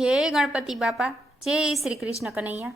જય ગણપતિ બાપા, જય શ્રી કૃષ્ણ કનૈયા।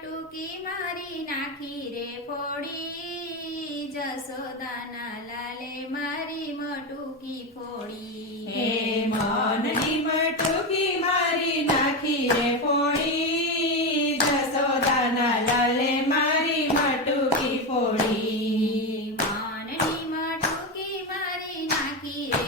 ટૂંકી મારી નાખી રે ફોડી, જસોદાના લાલે મારી મટુકી ફોડી। હે મનની મટુકી મારી નાખી રે ફોડી, જસોદાના લાલે મારી મટુકી ફોડી। મનની મટુકી મારી નાખી રે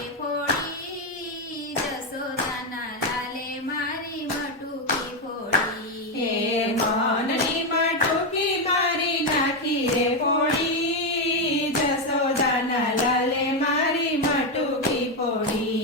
ફોડી, જસોદાના લાલે મારી મટુકી ફોડી। હે મનની મટુકી મારી નાખી રે ફોડી, જસોદાના લાલે મારી મટુકી ફોડી।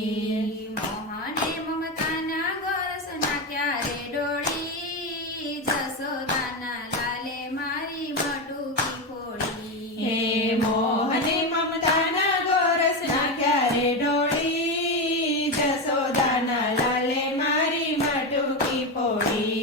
મોહને મમતાના ગોરસ નાખ્યા રે ડોળી, જસોદાના લાલે મારી મટુકી ફોડી। હે મોહને મમતાના ગોરસ નાખ્યા રે ડોળી, જસોદાના લાલે મારી મટુકી ફોડી।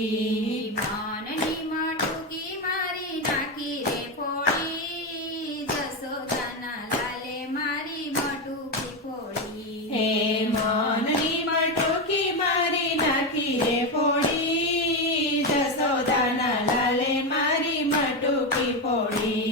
મનની મટુકી મારી નાખી રે ફોડી, જસોદાના લાલે મારી મટુકી ફોડી। હે મનની મટુકી મારી નાખી રે ફોડી, જસોદાના લાલે મારી મટુકી ફોડી।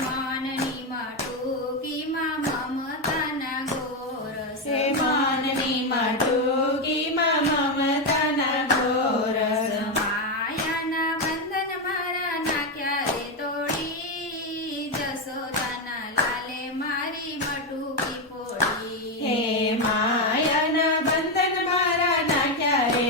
મનની મટુકીમાં મમતાના ગોરસ, હે મનની મટુકીમાં મમતાના ગોરસ, માયાના બંધન મારા નાખ્યા રે તોડી, જસોદાના લાલે મારી મટુકી ફોડી। હે માયાના બંધન મારા નાખ્યા રે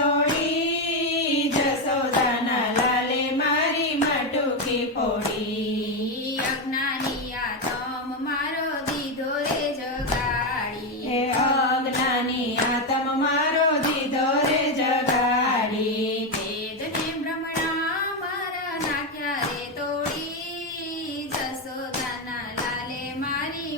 તોડી, જસોદાના લાલે મારી મટુકી ફોડી। અજ્ઞાની આતમ મારો દીધો રે જગાડી, હે અજ્ઞાની આતમ મારો દીધો રે જગાડી, વેદને બ્રહ્મણા મારા નાખ્યા રે તોડી, જસોદાના લાલે મારી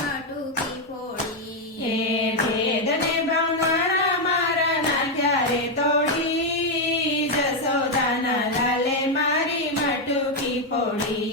મટુકી ફોડી। હે ભેદને બ્રાહ્મણા મારા નાખ્યા રે તોડી, જસોદાના લાલે મારી મટુકી ફોડી।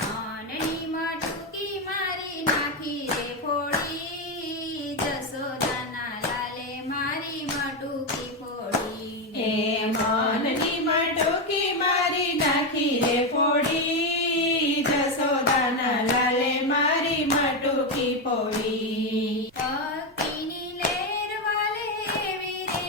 મનની મટુકી મારી નાખી રે ફોડી, જસોદાના લાલે મારી મટુકી ફોડી। હે મનની મટુકી મારી નાખી રે ફોડી, જસોદાના લાલે મારી મટુકી ફોડી। ભક્તિની લહેર વાલે એવી રે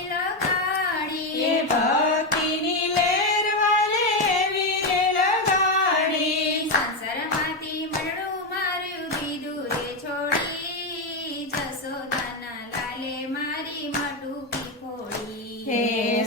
લગાડી, હે ભક્તિની લહેર વાલે એવી રે લગાડી, સંસારમાંથી મળું માર્યું દીધું રે છોડી, જસોદાના લાલે મારી મટુકી ફોડી। હે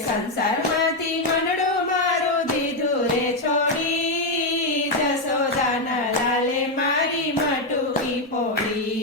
સંસારમાંથી મનડું મારું દીધું રે છોડી, જસોદાના લાલે મારી મટુકી ફોડી।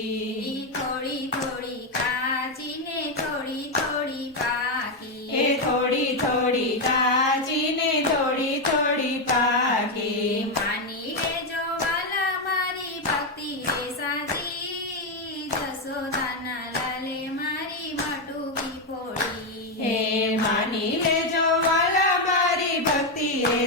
થોડી થોડી કાચીને થોડી થોડી પાકી, હે થોડી થોડી કાચીને થોડી થોડી પાકી, માની લેજો વાલા મારી ભક્તિ રે સાચી, જસોદાના લાલે મારી મટુકી ફોડી। હે માની લેજો વાલા મારી ભક્તિ રે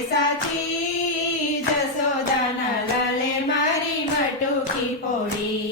સાચી, જસોદાના લાલે મારી મટુકી ફોડી।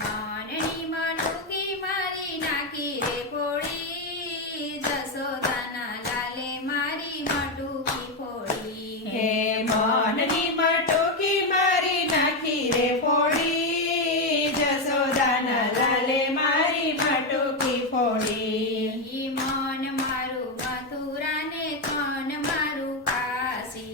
મનની મટુકી મારી નાખી રે ફોડી, જસોદાના લાલે મારી મટુકી ફોડી। હે મનની મટુકી મારી નાખી રે ફોડી, જસોદાના લાલે મારી મટુકી ફોડી। મન મારું મથુરા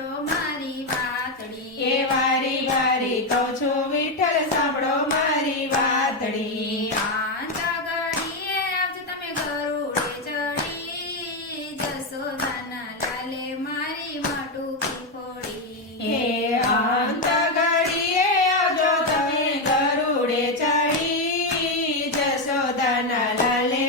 સાંભળો મારી વાતડી એ વારી વારી કહું છું વિઠ્ઠલ સાંભળો મારી વાતડી આંતા ઘડીએ આવજો તમે ગરુડે ચડી જશોદાના લાલે મારી માટુકી ફોડી હે અંત ઘડીએ આવજો તમે ગરુડે ચડી જશોદાના લાલે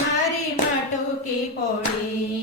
મારી માટુકી ફોડી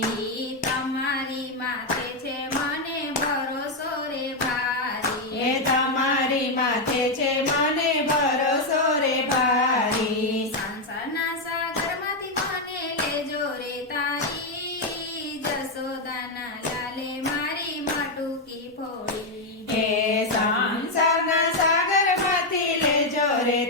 તમારી માથે છે મને ભરોસો રે ભારી એ તમારી માથે છે મને ભરોસો રે ભારી સંસારના સાગરમાંથી મને લેજો રે તારી જશોદાના લાલે મારી માટુકી ફોડી હે સંસારના સાગરમાંથી લેજો રે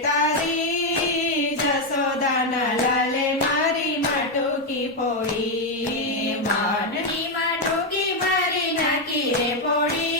તારી જશોદાના લાલે મારી માટુકી ફોડી માનની માટુકી મારી નાખી રે ફોડી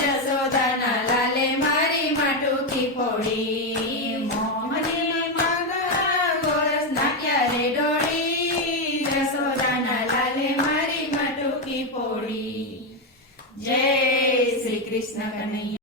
જશોદાના લાલે મારી માટુકી ફોડી મોહની મગના ગોરસ નાખ્યા રે ડોળી જશોદાના લાલે મારી માટુકી ફોડી જય શ્રી કૃષ્ણ કનૈયા